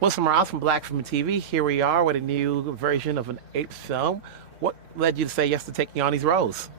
Well, some Ross from Black Film and TV. Here we are with a new version of an Apes film. What led you to say yes to taking on these roles?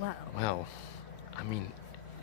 Well, Well, I mean,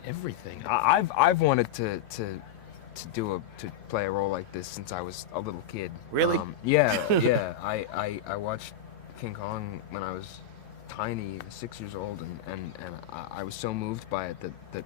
everything. I've wanted to play a role like this since I was a little kid. Really? Yeah, yeah. I watched King Kong when I was tiny, 6 years old, and I was so moved by it that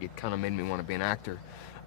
it kind of made me want to be an actor.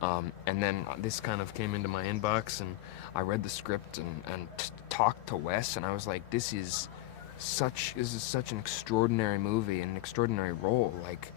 And then this kind of came into my inbox, and I read the script and talked to Wes, and I was like, this is such an extraordinary movie, an extraordinary role. Like,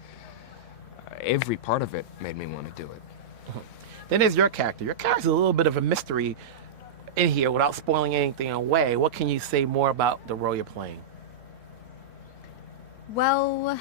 every part of it made me want to do it. Then there's your character. Your character's a little bit of a mystery in here without spoiling anything away. What can you say more about the role you're playing? well,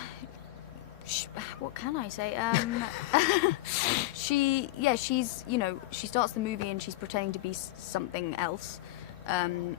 what can I say? She's, she starts the movie and she's pretending to be something else, and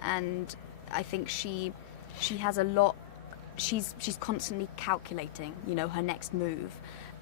I think she has a lot. She's constantly calculating, her next move,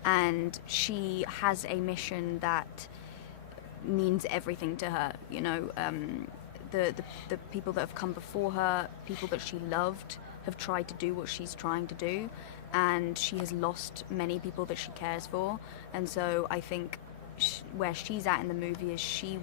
and she has a mission that means everything to her. The people that have come before her, people that she loved, have tried to do what she's trying to do, and she has lost many people that she cares for. And so I think where she's at in the movie is she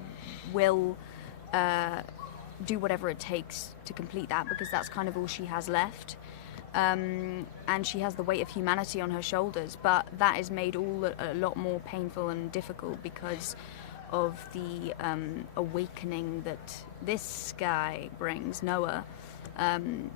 will do whatever it takes to complete that, because that's kind of all she has left. And she has the weight of humanity on her shoulders, but that is made all a lot more painful and difficult because of the awakening that this guy brings, Noah. Everything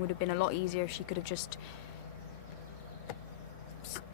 would have been a lot easier if she could have just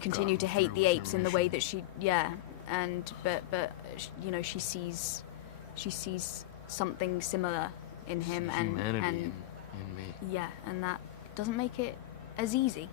continued to hate the apes in the way that she, but she sees something similar in him, Humanity and in me. yeah, and that doesn't make it as easy.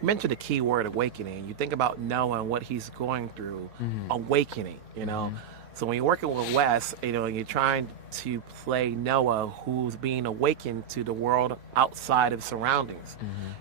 You mentioned the key word awakening. You think about Noah and what he's going through, awakening, So when you're working with Wes, and you're trying to play Noah who's being awakened to the world outside of surroundings.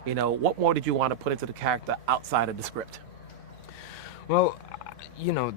What more did you want to put into the character outside of the script? Well,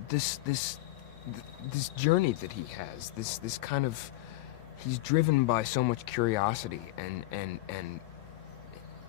this journey that he has, this kind of, he's driven by so much curiosity and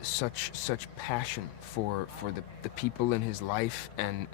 such passion for the people in his life, and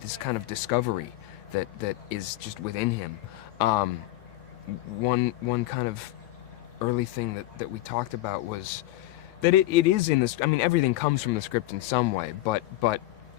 this kind of discovery that is just within him. One kind of early thing that we talked about was that it is in this. I mean, everything comes from the script in some way, but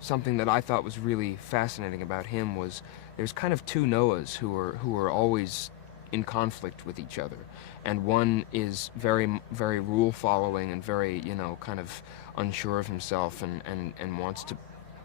something that I thought was really fascinating about him was there's kind of two Noahs who are always in conflict with each other, and one is very, very rule following and very, kind of unsure of himself and wants to,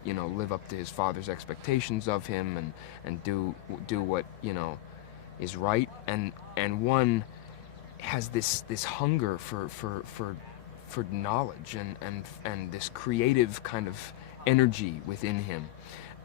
live up to his father's expectations of him and do what, is right, and one has this hunger for knowledge and this creative kind of energy within him,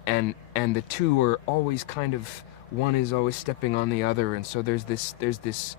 and the two are always kind of, one is always stepping on the other, and so there's this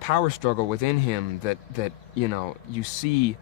power struggle within him that you see.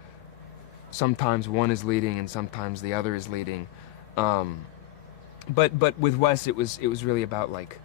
Sometimes one is leading and sometimes the other is leading, but with Wes it was really about, like,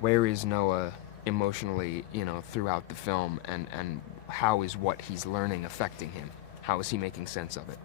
where is Noah emotionally, throughout the film, and how is what he's learning affecting him? How is he making sense of it?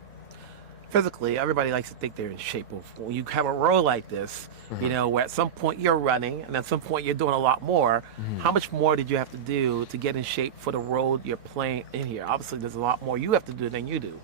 Physically, everybody likes to think they're in shape. When you have a role like this, where at some point you're running and at some point you're doing a lot more, how much more did you have to do to get in shape for the role you're playing in here? Obviously, there's a lot more you have to do than you do.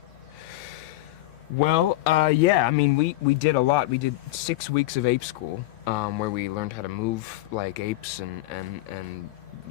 Well, yeah, I mean, we did a lot. We did 6 weeks of ape school, where we learned how to move like apes and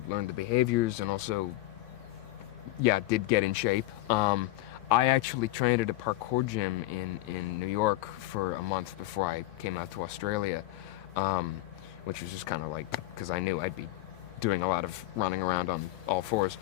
learned the behaviors, and also, did get in shape. I actually trained at a parkour gym in New York for a month before I came out to Australia, which was just kind of like, because I knew I'd be doing a lot of running around on all fours.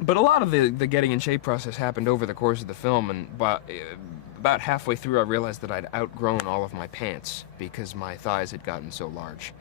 But a lot of the getting in shape process happened over the course of the film, and about halfway through I realized that I'd outgrown all of my pants because my thighs had gotten so large.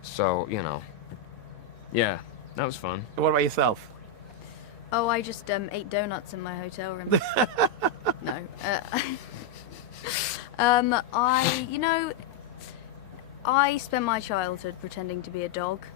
So, yeah, that was fun. What about yourself? Oh, I just ate donuts in my hotel room. No. I spent my childhood pretending to be a dog.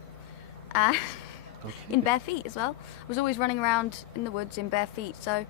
In bare feet as well. I was always running around in the woods in bare feet, so I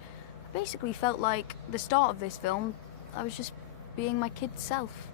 basically felt like the start of this film, I was just being my kid self.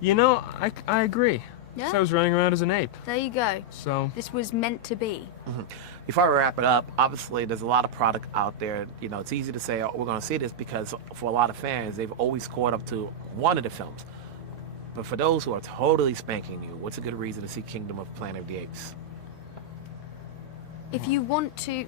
You know, I agree. Yeah? So I was running around as an ape. There you go. So this was meant to be. Before we wrap it up, obviously there's a lot of product out there. You know, it's easy to say, oh, we're going to see this because for a lot of fans, they've always caught up to one of the films. But for those who are totally spanking new, what's a good reason to see Kingdom of Planet of the Apes? If you want to,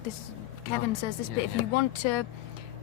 Kevin says this, but if you want to,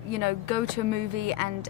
you know, go to a movie and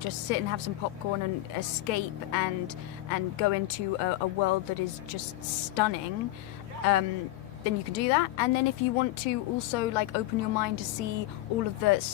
just sit and have some popcorn and escape and go into a world that is just stunning, then you can do that. And then if you want to also like open your mind to see all of the,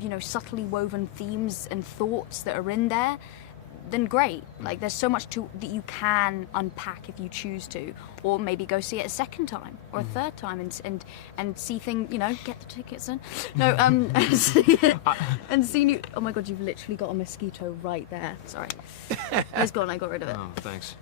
you know, subtly woven themes and thoughts that are in there, then great. Like there's so much that you can unpack if you choose to, or maybe go see it a second time or a third time and see things. You know, get the tickets in. No, and see new. Oh my God, you've literally got a mosquito right there. Sorry, it's gone. I got rid of it. Oh, thanks.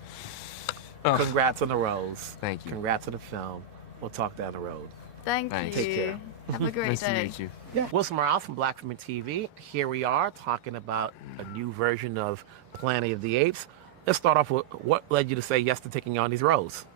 Congrats on the roles. Thank you. Congrats on the film. We'll talk down the road. Thank Thanks. you. Take care. Have a great Nice day. to meet you. Wilson Morales from Black Women TV. Here we are talking about a new version of Planet of the Apes. Let's start off with what led you to say yes to taking on these roles.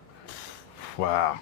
Wow,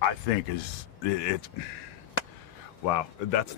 I think it's wow. That's.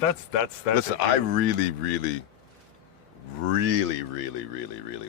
Listen, I really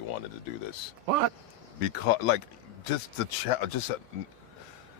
wanted to do this What? because, like,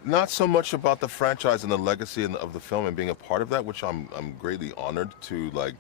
not so much about the franchise and the legacy of the film and being a part of that, which I'm greatly honored to like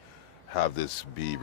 have this be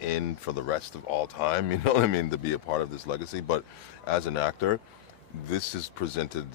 in for the rest of all time. You know what I mean? To be a part of this legacy, but as an actor, this is presented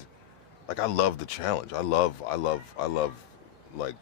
like I love the challenge. I love like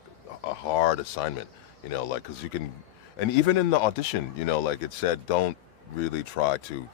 a hard assignment. You know, like because you can, and even in the audition, you know, like it said, don't really try to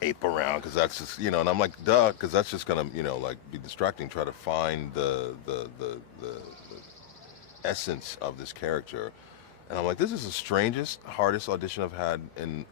ape around because that's just, you know, and I'm like, duh, because that's just gonna, you know, like be distracting. Try to find the essence of this character, and I'm like, this is the strangest, hardest audition I've had in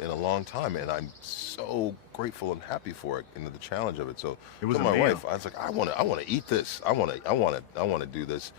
a long time, and I'm so grateful and happy for it, and the challenge of it. So It was to a my meal. wife, I was like, I want to eat this. I want to do this.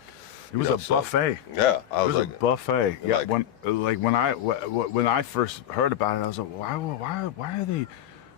It was a buffet. Yeah, I It was was like, a buffet. Yeah, like- when I first heard about it, I was like, why are they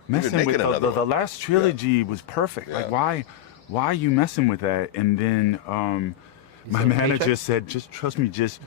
messing with making another the one. last trilogy was perfect. Yeah. Like why are you messing with that? And then my said manager paycheck? said, just trust me, just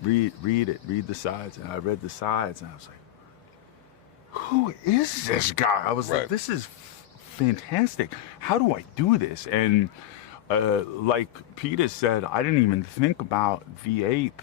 read it, read the sides. And I read the sides, and I was like, who is this guy? I was like, Right. this is fantastic. How do I do this? And like Peter said, I didn't even think about the ape.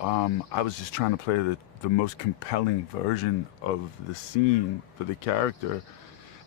I was just trying to play the most compelling version of the scene for the character.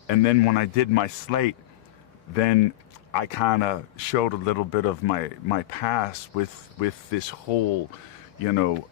And then when I did my slate, then I kind of showed a little bit of my past with this whole, you know,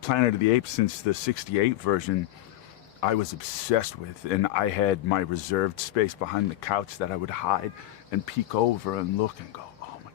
Planet of the Apes since the '68 version. I was obsessed with, and I had my reserved space behind the couch that I would hide and peek over and look and go, oh my,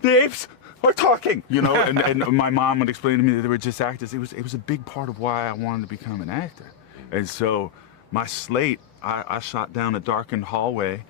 the apes are talking, you know, and my mom would explain to me that they were just actors. It was a big part of why I wanted to become an actor. And so my slate, I shot down a darkened hallway,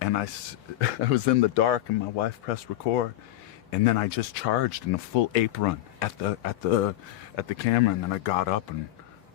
and I was in the dark, and my wife pressed record, and then I just charged in a full ape run at the camera, and then I got up and,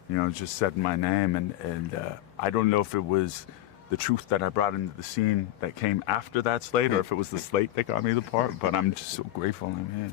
you know, just said my name, and I don't know if it was the truth that I brought into the scene that came after that slate, or if it was the slate that got me the part, but I'm just so grateful I'm here.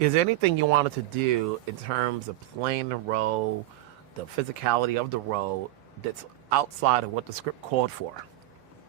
Is there anything you wanted to do in terms of playing the role, the physicality of the role, that's outside of what the script called for?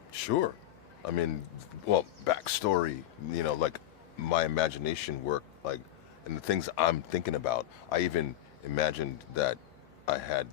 Sure. I mean, well, backstory, you know, like my imagination work, like, and the things I'm thinking about. I even imagined that I had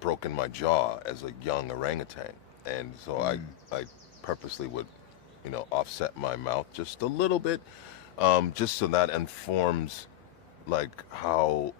broken my jaw as a young orangutan. And so I purposely would, you know, offset my mouth just a little bit, just so that informs, like, how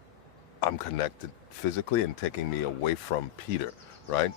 I'm connected physically and taking me away from Peter, right?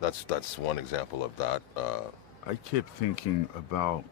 That's one example of that. I kept thinking about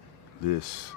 this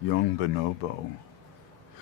young bonobo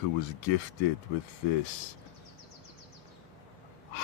who was gifted with this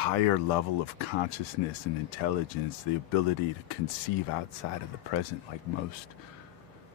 higher level of consciousness and intelligence, the ability to conceive outside of the present like most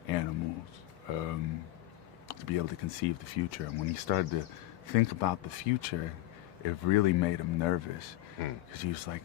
animals, to be able to conceive the future. And when he started to think about the future, it really made him nervous, because he was like,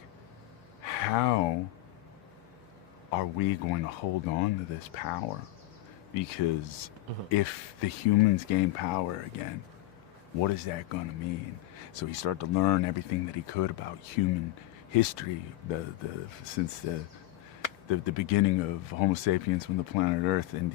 how are we going to hold on to this power? Because if the humans gain power again, what is that going to mean? So he started to learn everything that he could about human history, since the beginning of Homo sapiens from the planet Earth, and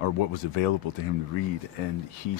or what was available to him to read, and he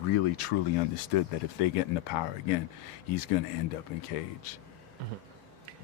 really truly understood that if they get into power again, he's going to end up in cage.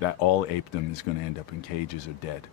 That all apedom is going to end up in cages or dead,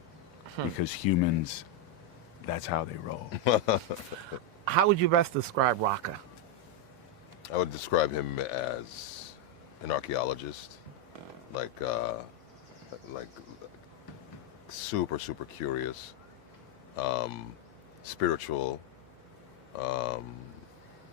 because humans, that's how they roll. How would you best describe Rocka? I would describe him as an archaeologist, like super, super curious, spiritual,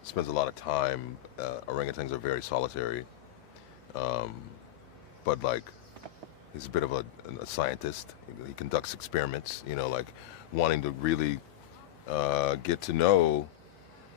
spends a lot of time, orangutans are very solitary, but like, he's a bit of a scientist. He conducts experiments, you know, like wanting to really get to know,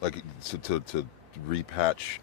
like to repatch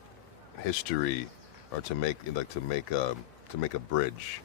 history, or to make a bridge.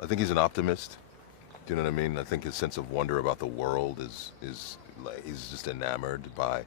I think he's an optimist. Do you know what I mean? I think his sense of wonder about the world is like, he's just enamored by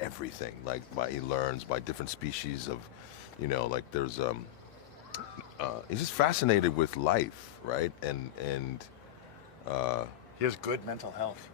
everything. Like he learns by different species of, you know, like there's he's just fascinated with life, right? And he has good mental health.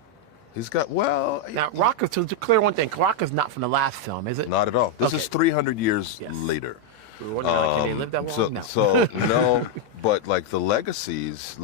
he's got Now, Rocka, to clear one thing, Rocka's not from the last film, is it? not at all. This Okay. is 300 years Yes. later. We were wondering, like, can they live that long? So no, but like the legacies,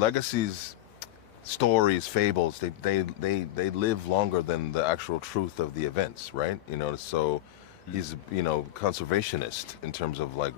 stories, fables, they live longer than the actual truth of the events, right? You know, so he's, you know, conservationist in terms of like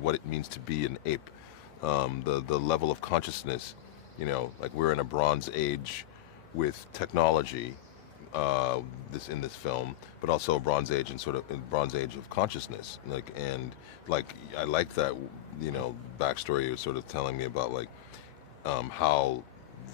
what it means to be an ape, the level of consciousness, you know, like we're in a Bronze Age with technology, in this film, but also a Bronze Age and sort of a Bronze Age of consciousness, like, and like I like that, you know, backstory you're sort of telling me about, like how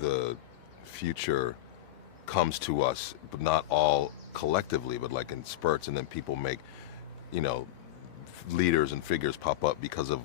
the future comes to us, but not all collectively, but like in spurts, and then people make, you know, leaders and figures pop up because of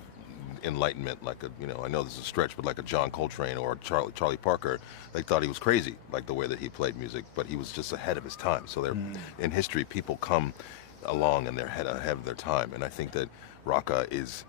enlightenment, like a, you know, I know this is a stretch, but like a John Coltrane or Charlie Parker, they thought he was crazy, like the way that he played music, but he was just ahead of his time. So they're in history, people come along and they're ahead of their time, and I think that Rocka is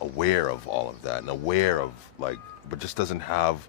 aware of all of that and aware of, like, but just doesn't have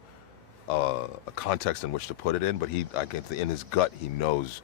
a context in which to put it in. But I think in his gut he knows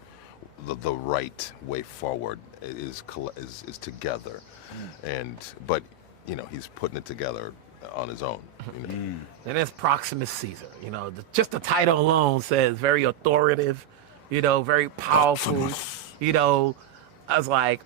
the right way forward is together, but you know, he's putting it together on his own. You know? And it's Proximus Caesar. You know, just the title alone says very authoritative, you know, very powerful. You know, I was like,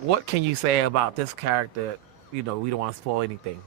what can you say about this character? You know, we don't want to spoil anything.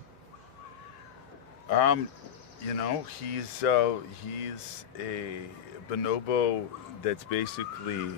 You know, he's a bonobo that's basically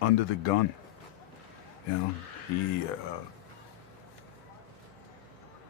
under the gun. You know,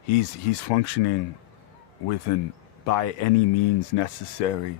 he's functioning with an by any means necessary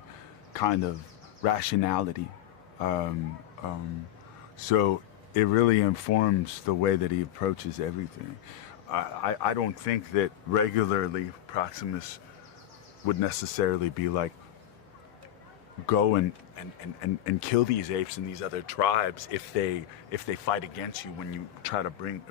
kind of rationality. So it really informs the way that he approaches everything. I don't think that regularly Proximus would necessarily be like, go and kill these apes and these other tribes if they fight against you when you try to bring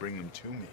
them to me.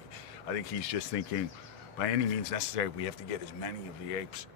I think he's just thinking, by any means necessary, we have to get as many of the apes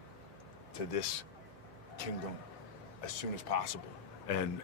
to this kingdom as soon as possible. And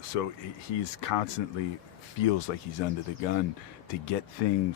so he's constantly feels like he's under the gun to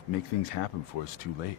make things happen before it's too late.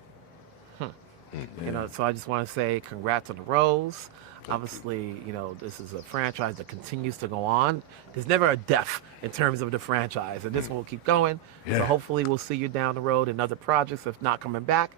You know, so I just want to say congrats on the roles. Obviously, you know, this is a franchise that continues to go on. There's never a death in terms of the franchise, and this one will keep going. Yeah. So hopefully we'll see you down the road in other projects. If not coming back,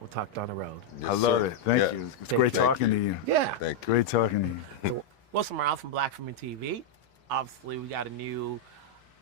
we'll talk down the road. Yes, I love sir. it. Thank Yeah. you. It's great talking to you. Yeah. Thank you. Great talking to you. Wilson Morales from Black Film and TV. Obviously, we got a new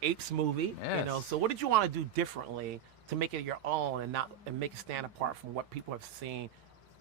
Apes movie. You know, Yes. so what did you want to do differently to make it your own and not and make it stand apart from what people have seen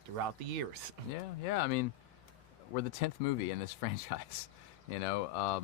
throughout the years. Yeah. I mean, we're the 10th movie in this franchise. You know,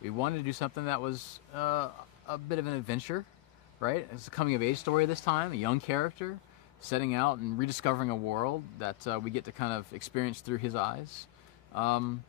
we wanted to do something that was a bit of an adventure, right? It's a coming of age story this time, a young character setting out and rediscovering a world that we get to kind of experience through his eyes. And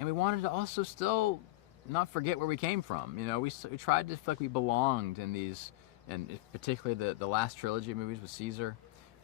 we wanted to also still not forget where we came from. You know, we tried to feel like we belonged in these, and particularly the last trilogy of movies with Caesar,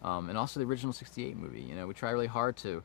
and also the original 68 movie. You know, we try really hard to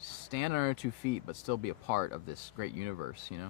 stand on our 2 feet but still be a part of this great universe, you know?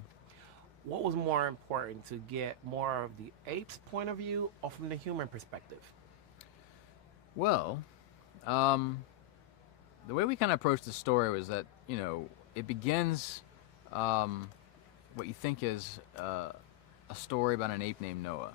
What was more important, to get more of the ape's point of view or from the human perspective? Well, the way we kind of approached the story was that, you know, it begins what you think is a story about an ape named Noah.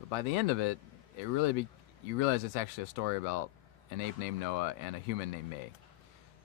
But by the end of it, you realize it's actually a story about an ape named Noah and a human named May.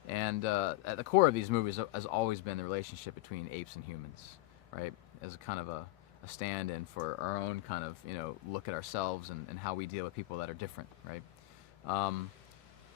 And at the core of these movies has always been the relationship between apes and humans, right? As a kind of a stand-in for our own kind of, you know, look at ourselves and how we deal with people that are different, right?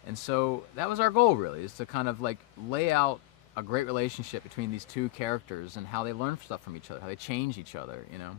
And so that was our goal, really, is to kind of like lay out a great relationship between these two characters and how they learn stuff from each other, how they change each other, you know.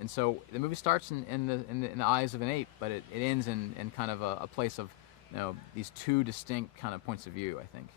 And so the movie starts in the eyes of an ape, but it ends in kind of a place of, you know, these two distinct kind of points of view, I think.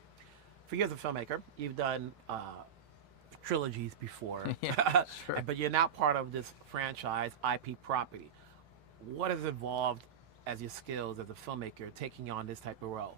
For you as a filmmaker, you've done trilogies before, Yeah, sure. but you're now part of this franchise IP property. What has evolved as your skills as a filmmaker taking on this type of role?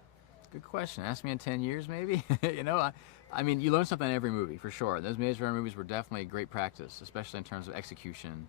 Good question. Ask me in 10 years, maybe. You know, I mean, you learn something in every movie, for sure. Those Maze Runner movies were definitely great practice, especially in terms of execution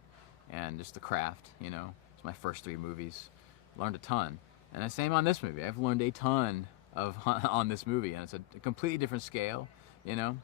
and just the craft, you know. It's my first 3 movies. Learned a ton. And the same on this movie. I've learned a ton on this movie, and it's a completely different scale, you know.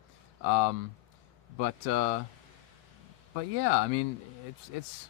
But yeah, I mean, it's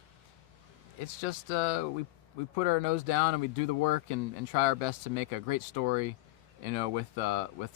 just we put our nose down and we do the work and try our best to make a great story, you know, with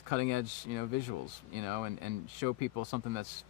cutting edge, you know, visuals, you know, and show people something that's,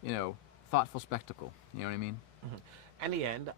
you know, thoughtful spectacle. You know what I mean? In the end,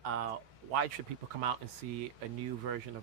why should people come out and see a new version of?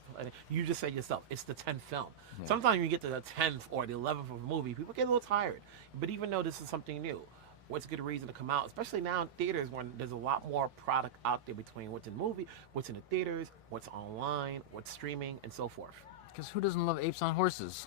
You just said yourself, it's the 10th film. Yeah. Sometimes when you get to the 10th or the 11th of a movie, people get a little tired. But even though this is something new, what's a good reason to come out? Especially now in theaters, when there's a lot more product out there between what's in movie, what's in the theaters, what's online, what's streaming, and so forth. Because who doesn't love apes on horses?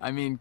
I mean,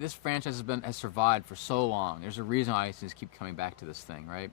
this franchise has survived for so long. There's a reason why I just keep coming back to this thing, right?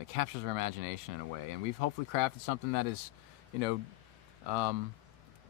It captures our imagination in a way, and we've hopefully crafted something that is, you know,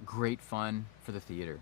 great fun for the theater.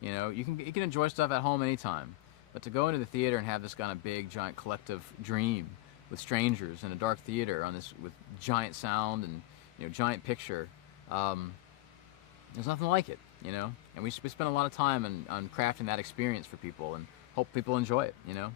You know, you can enjoy stuff at home anytime, but to go into the theater and have this kind of big, giant collective dream with strangers in a dark theater on this with giant sound and, you know, giant picture, there's nothing like it, you know. And we spend a lot of time on crafting that experience for people and hope people enjoy it, you know.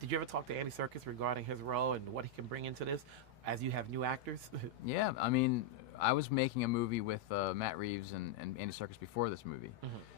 Did you ever talk to Andy Serkis regarding his role and what he can bring into this, as you have new actors? Yeah, I mean, I was making a movie with Matt Reeves and Andy Serkis before this movie,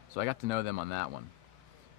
so I got to know them on that one,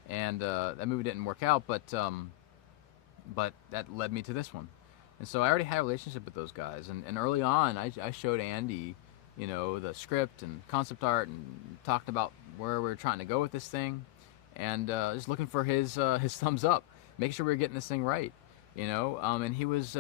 and that movie didn't work out, but that led me to this one, and so I already had a relationship with those guys, and early on, I showed Andy, you know, the script and concept art, and talked about where we were trying to go with this thing, and just looking for his thumbs up, making sure we were getting this thing right, you know, and he was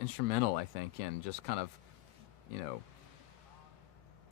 instrumental, I think, in just kind of, you know,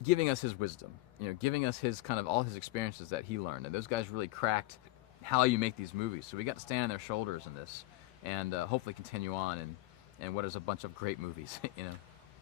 giving us his wisdom, you know, giving us his kind of all his experiences that he learned, and those guys really cracked how you make these movies. So we got to stand on their shoulders in this, and hopefully continue on and what is a bunch of great movies, you know.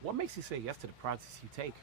What makes you say yes to the projects you take?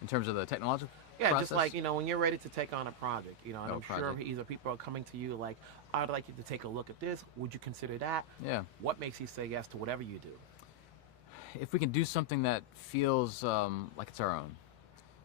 In terms of the technological Yeah, process? just like, you know, when you're ready to take on a project, you know, and Oh, I'm sure project. either people are coming to you like, I'd like you to take a look at this. Would you consider that? Yeah. What makes you say yes to whatever you do? If we can do something that feels like it's our own,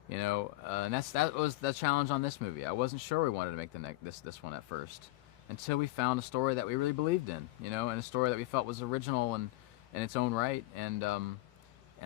you know, and that was the challenge on this movie. I wasn't sure we wanted to make this one at first, until we found a story that we really believed in, you know, and a story that we felt was original and in its own right, and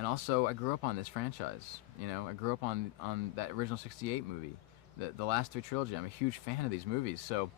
also I grew up on this franchise, you know. I grew up on that original '68 movie, the last 3 trilogy. I'm a huge fan of these movies, so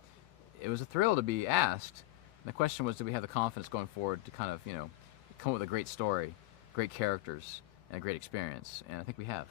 it was a thrill to be asked. And the question was, do we have the confidence going forward to kind of, you know, come up with a great story, great characters, and a great experience, and I think we have.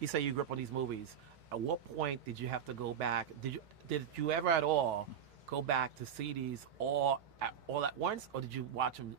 You say you grew up on these movies. At what point did you have to go back? Did you ever at all go back to see these all at once, or did you watch them,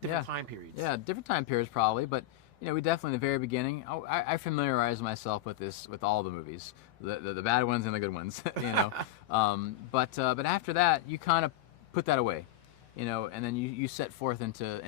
different time periods? Yeah, different time periods probably, but we definitely in the very beginning, I familiarized myself with all the movies, the bad ones and the good ones, But after that, you kind of put that away, and then you set forth into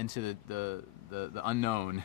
the unknown,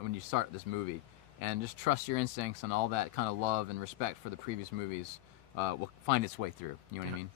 when you start this movie, and just trust your instincts, and all that kind of love and respect for the previous movies will find its way through. You know what I mean?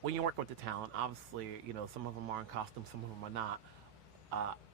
When you work with the talent, obviously, some of them are in costume, some of them are not.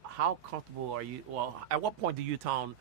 How comfortable are you? Well, at what point do you tell them,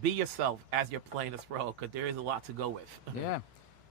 be yourself as you're playing this role? Because there is a lot to go with. Yeah,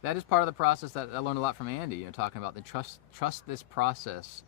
that is part of the process that I learned a lot from Andy. Talking about the trust this process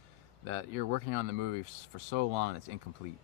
that you're working on the movie for so long it's incomplete.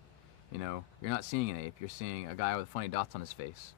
You're not seeing an ape. You're seeing a guy with funny dots on his face,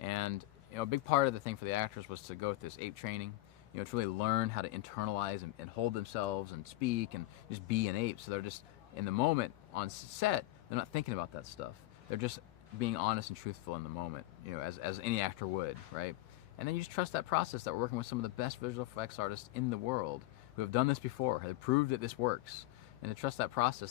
and a big part of the thing for the actors was to go with this ape training. To really learn how to internalize and hold themselves and speak and just be an ape. So they're just in the moment on set. They're not thinking about that stuff. They're just being honest and truthful in the moment, as any actor would, right? And then you just trust that process, that we're working with some of the best visual effects artists in the world who have done this before, have proved that this works. And to trust that process,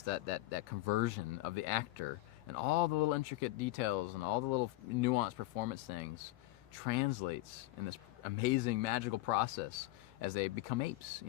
that conversion of the actor and all the little intricate details and all the little nuanced performance things translates in this amazing magical process as they become apes,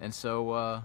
And so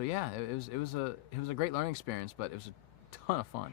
yeah, it was a great learning experience, but it was a ton of fun,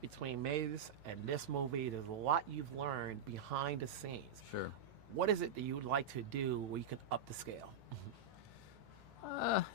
Between Maze and this movie, there's a lot you've learned behind the scenes. Sure. What is it that you would like to do where you can up the scale?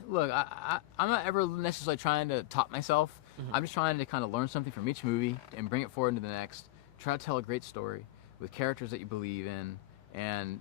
Look, I'm not ever necessarily trying to top myself. I'm just trying to kind of learn something from each movie and bring it forward into the next. Try to tell a great story with characters that you believe in, and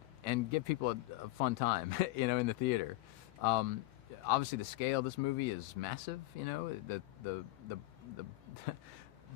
give people a fun time, in the theater. Obviously, the scale of this movie is massive.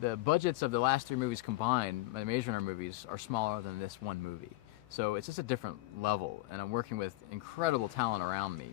The budgets of the last three movies combined, the Maze Runner movies, are smaller than this one movie. So it's just a different level, and I'm working with incredible talent around me,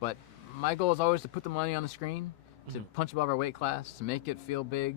But my goal is always to put the money on the screen, to punch above our weight class, to make it feel big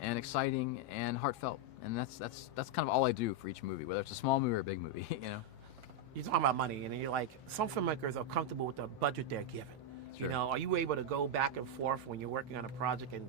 and exciting and heartfelt. And that's kind of all I do for each movie, whether it's a small movie or a big movie, You're talking about money, and you're like, some filmmakers are comfortable with the budget they're given. Sure. Are you able to go back and forth when you're working on a project and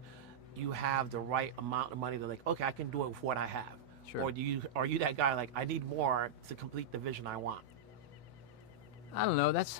you have the right amount of money to, like, okay, I can do it with what I have? Sure. Or are you that guy, like, I need more to complete the vision I want? I don't know. That's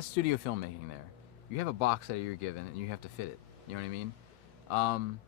studio filmmaking there. You have a box that you're given, and you have to fit it. You know what I mean?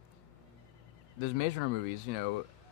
There's Maze Runner movies,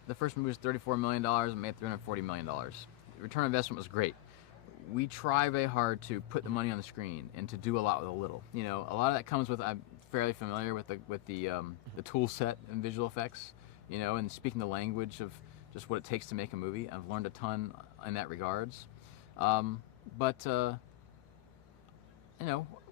the first movie was $34 million and made $340 million. The return on investment was great. We try very hard to put the money on the screen and to do a lot with a little. A lot of that comes with, I'm fairly familiar with the tool set and visual effects, and speaking the language of just what it takes to make a movie. I've learned a ton in that regards. But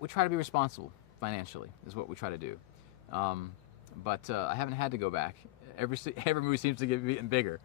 we try to be responsible financially is what we try to do. But I haven't had to go back. Every movie seems to get getting bigger,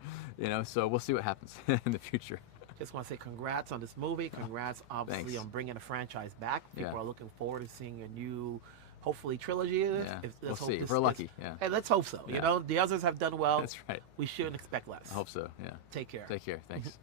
so we'll see what happens in the future. Just want to say congrats on this movie. Congrats, obviously, Thanks. on bringing the franchise back. People Yeah. are looking forward to seeing a new, hopefully, trilogy. Yeah. We'll see. If we're lucky. Yeah. Hey, let's hope so. Yeah. The others have done well. That's right. We shouldn't expect less. I hope so. Yeah. Take care. Take care. Thanks.